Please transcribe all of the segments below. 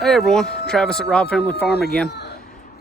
Hey everyone, Travis at Rob Family Farm again.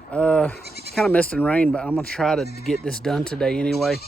Kind of missed in rain, but I'm gonna try to get this done today anyway.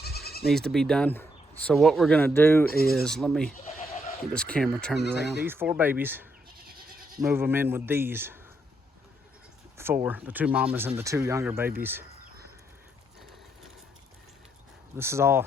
Needs to be done. So what we're gonna do is, let me get this camera turned around. Take these 4 babies, move them in with these 4, the 2 mamas and the 2 younger babies. This is all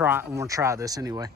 I'm gonna try this anyway.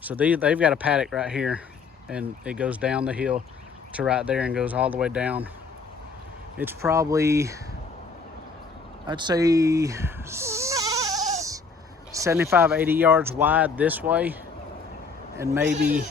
So they've got a paddock right here, and it goes down the hill to right there and goes all the way down. It's probably, I'd say 75, 80 yards wide this way, and maybe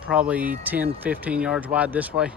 probably 10, 15 yards wide this way.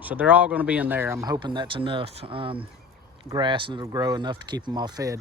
So they're all gonna be in there. I'm hoping that's enough grass, and it'll grow enough to keep them all fed.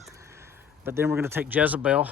But then we're gonna take Jezebel,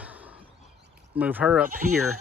move her up here,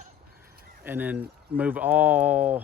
and then move all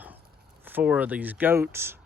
4 of these goats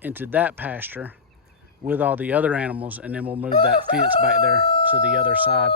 into that pasture with all the other animals, and then we'll move that fence back there to the other side.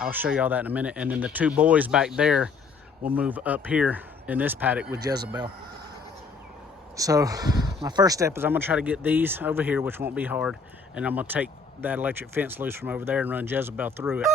I'll show you all that in a minute. And then the 2 boys back there will move up here in this paddock with Jezebel. So my first step is I'm gonna try to get these over here, which won't be hard, and I'm gonna take that electric fence loose from over there and run Jezebel through it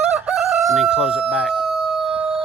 and then close it back.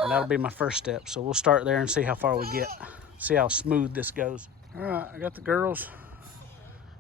And that'll be my first step. So we'll start there and see how far we get. See how smooth this goes. All right, I got the girls.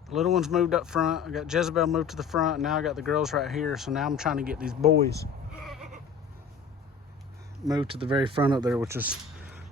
The little ones moved up front. I got Jezebel moved to the front. And now I got the girls right here. So now I'm trying to get these boys moved to the very front up there, which is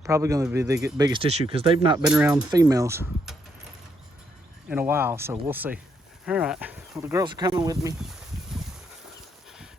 probably going to be the biggest issue because they've not been around females in a while. So we'll see. All right, well, the girls are coming with me.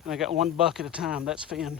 And I got 1 buck at a time. That's Finn.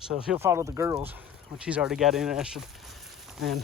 So if he'll follow the girls, which he's already got interested, then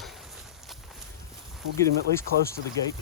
we'll get him at least close to the gate.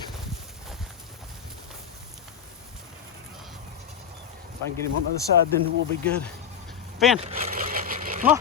If I can get him on the other side, then we'll be good. Finn, come on.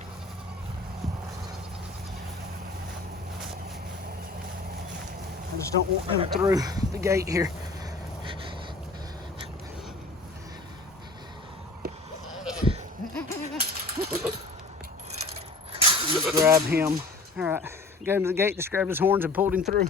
I just don't want him through the gate here. Grab him. All right, got him to the gate, just grabbed his horns and pulled him through.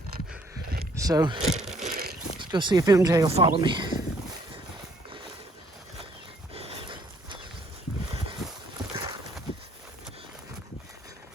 So let's go see if MJ will follow me.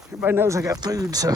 Everybody knows I got food, so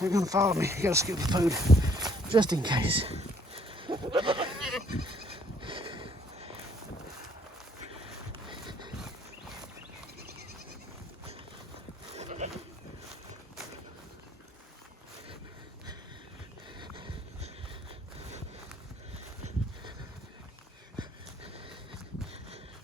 they're gonna follow me. I got a scoop of food just in case.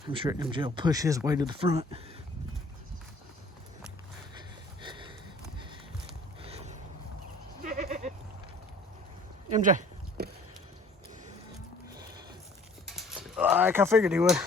I'm sure MJ will push his way to the front. MJ. Like I figured he would.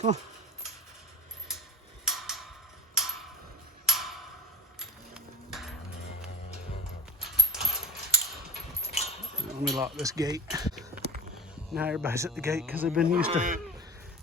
Come on. Let me lock this gate. Now everybody's at the gate because they've been used to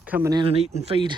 coming in and eating feed.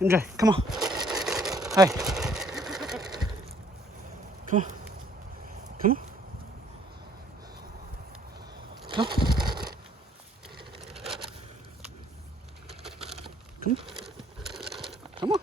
MJ, come on. Hey. Come on. Come on. Come on. Come on. Come on.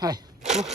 Hey, come on.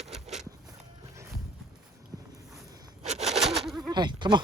Hey, come on.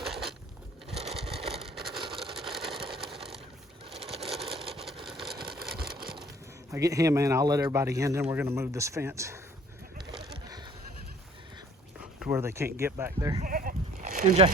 I get him in, I'll let everybody in, then we're gonna move this fence to where they can't get back there. MJ.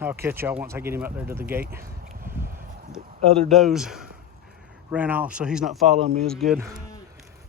I'll catch y'all once I get him up there to the gate. The other does ran off, so he's not following me as good.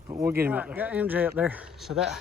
But we'll get him up there. Got MJ up there, so that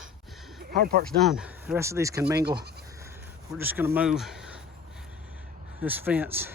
hard part's done. The rest of these can mingle. We're just gonna move this fence,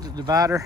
the divider.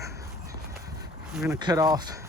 We're gonna cut off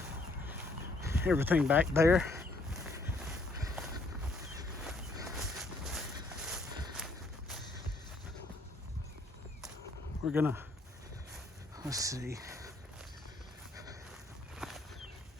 everything back there. we're gonna, let's see.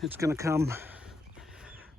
It's gonna come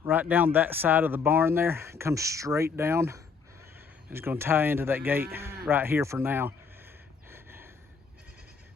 right down that side of the barn there, come straight down. It's gonna tie into that gate right here for now.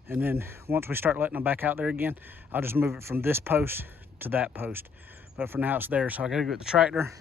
And then once we start letting them back out there again, I'll just move it from this post to that post. But for now it's there, so I gotta go get the tractor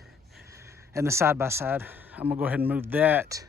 and the side-by-side. I'm gonna go ahead and move that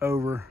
over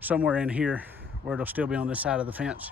somewhere in here where it'll still be on this side of the fence,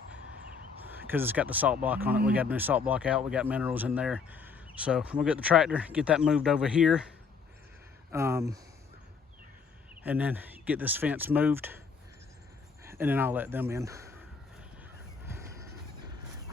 because it's got the salt block on it. We got a new salt block out, we got minerals in there. So I'm gonna get the tractor, get that moved over here, and then get this fence moved, and then I'll let them in.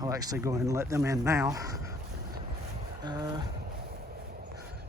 I'll actually go ahead and let them in now.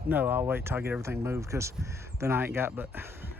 No, I'll wait till I get everything moved, because then I ain't got but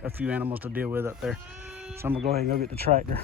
a few animals to deal with up there. So I'm gonna go ahead and go get the tractor.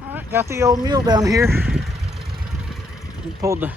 All right, got the old mule down here. We pulled the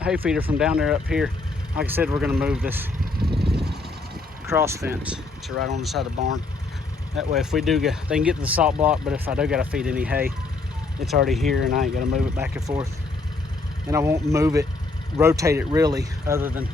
hay feeder from down there up here. Like I said, we're gonna move this cross fence to right on the side of the barn. That way, if we do get, they can get to the salt block, but if I do gotta feed any hay, it's already here and I ain't gotta move it back and forth. And I won't move it, rotate it really, other than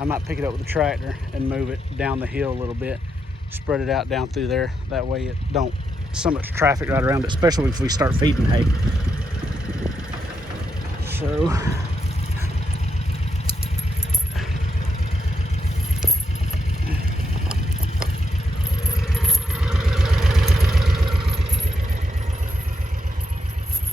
I might pick it up with the tractor and move it down the hill a little bit, spread it out down through there. That way it don't so much traffic right around it, especially if we start feeding hay. So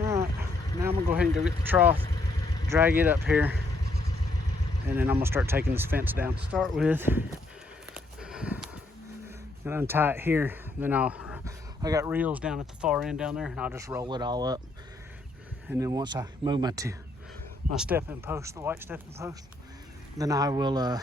alright, now I'm gonna go ahead and go get the trough, drag it up here, and then I'm gonna start taking this fence down. To start with, and untie it here, then I got reels down at the far end down there, and I'll just roll it all up. And then once I move my stepping post, the white stepping post, then I will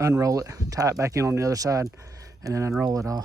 unroll it, tie it back in on the other side, and then unroll it all.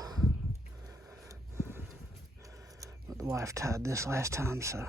But the wife tied this last time, so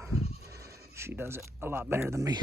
she does it a lot better than me.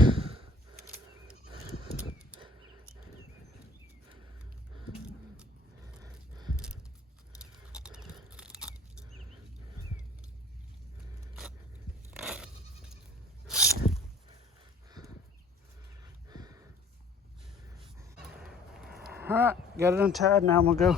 All right, got it untied. Now I'm gonna go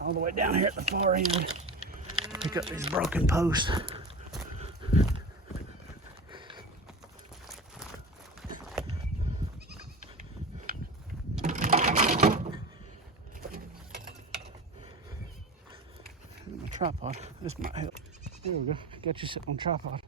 all the way down here at the far end, pick up these broken posts. My tripod, this might help. There we go, got you sitting on tripod.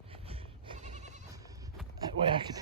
That way I can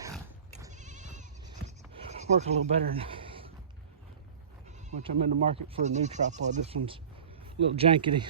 work a little better. Which I'm in the market for a new tripod. This one's a little jankety.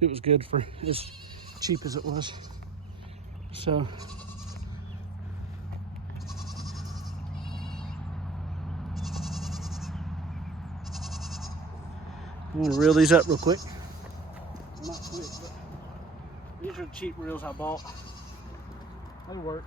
It was good for as cheap as it was. So I'm gonna reel these up real quick. Not quick, but these are the cheap reels I bought. They work.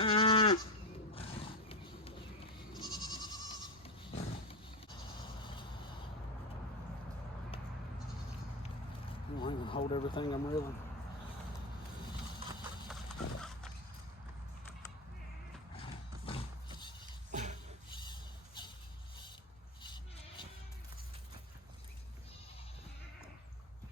I don't even hold everything I'm reeling.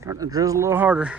Starting to drizzle a little harder.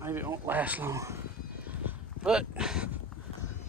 Maybe it won't last long. But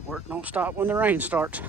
work don't stop when the rain starts.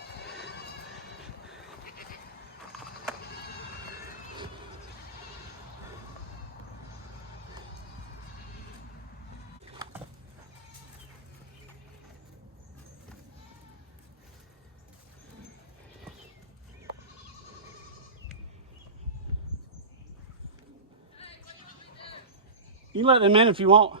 You can let them in if you want.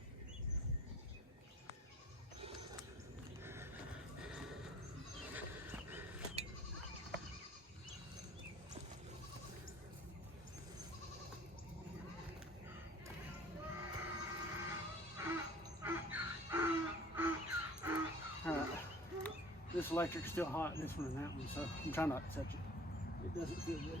This electric's still hot, this one and that one, so I'm trying not to touch it. It doesn't feel good.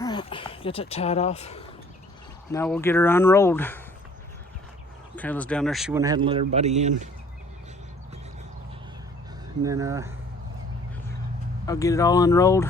All right, get that tied off. Now we'll get her unrolled. Kayla's down there, she went ahead and let everybody in. And then I'll get it all unrolled.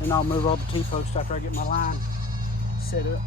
And I'll move all the T-posts after I get my line set up.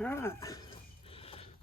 All right.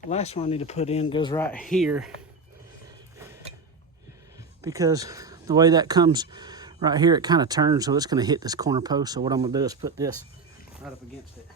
The last one I need to put in goes right here, because the way that comes right here, it kind of turns, so it's going to hit this corner post. So what I'm going to do is put this right up against it,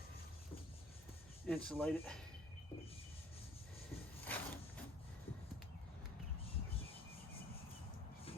insulate it.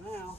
Now,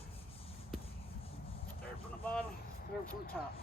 there from the bottom, there from the top.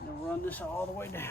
And then run this all the way down.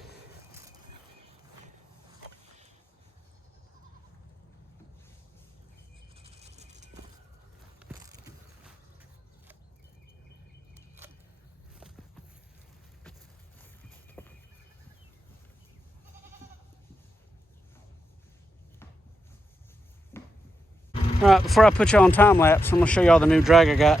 All right, before I put you on time lapse, I'm gonna show y'all the new drag I got.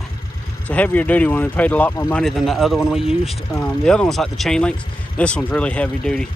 It's a heavier duty one. We paid a lot more money than the other one we used. The other one's like the chain links. This one's really heavy duty.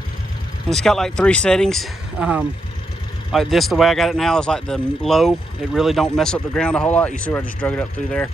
And it's got like 3 settings. Like this, the way I got it now is like the low. It really don't mess up the ground a whole lot. You see where I just drug it up through there.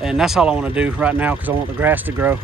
And that's all I wanna do right now because I want the grass to grow.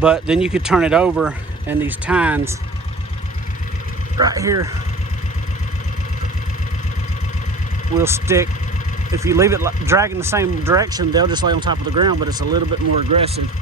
But then you could turn it over and these tines right here will stick. If you leave it dragging the same direction, they'll just lay on top of the ground, but it's a little bit more aggressive.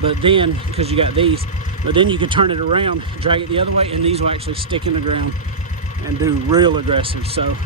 But then, because you got these, but then you can turn it around, drag it the other way, and these will actually stick in the ground and do real aggressive. So,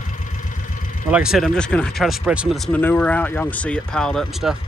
well, like I said, I'm just gonna try to spread some of this manure out. Y'all can see it piled up and stuff.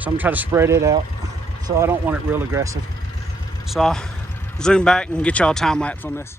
So I'm gonna try to spread it out. So I don't want it real aggressive. So I'll zoom back and get y'all a time lapse on this.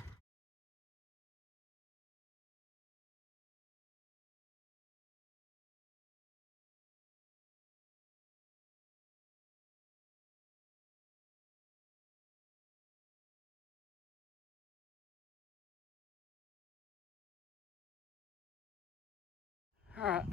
All right,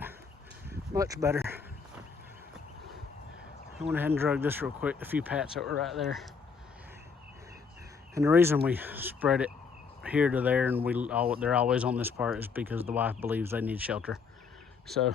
much better. I went ahead and drug this real quick, a few pats that were right there. And the reason we spread it here to there and they're always on this part is because the wife believes they need shelter. So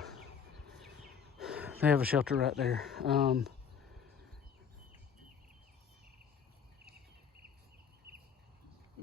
they have a shelter right there.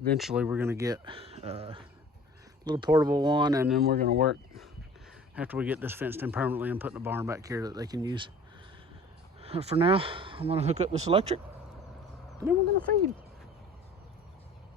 Eventually we're gonna get a little portable one, and then we're gonna work after we get this fenced in permanently and put in a barn back here that they can use. But for now, I'm gonna hook up this electric and then we're gonna feed.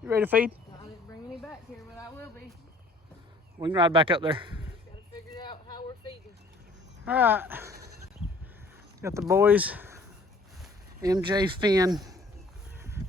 You ready to feed? I didn't bring any back here, but I will be. We can ride back up there. Gotta figure out how we're feeding. All right, got the boys, MJ, Finn,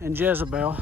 and Jezebel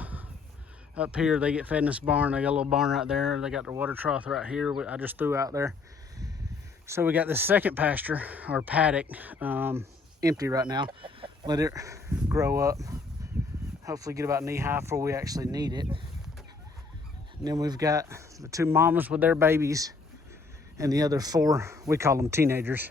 up here. They get fed in this barn. They got a little barn right there. They got their water trough right here. I just threw out there. So we got this second pasture or paddock empty right now. Let it grow up. Hopefully get about knee high before we actually need it. And then we've got the 2 mamas with their babies and the other 4, we call them teenagers,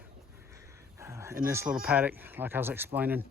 in this little paddock, like I was explaining.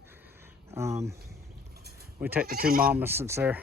We take the 2 mamas, since they're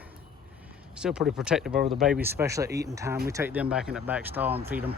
still pretty protective over the babies, especially at eating time. We take them back in the back stall and feed them.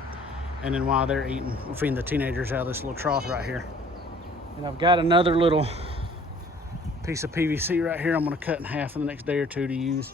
And then while they're eating, we're feeding the teenagers out of this little trough right here. And I've got another little piece of PVC right here I'm gonna cut in half in the next day or 2 to use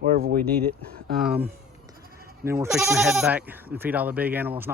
wherever we need it. And then we're fixing to head back and feed all the big animals.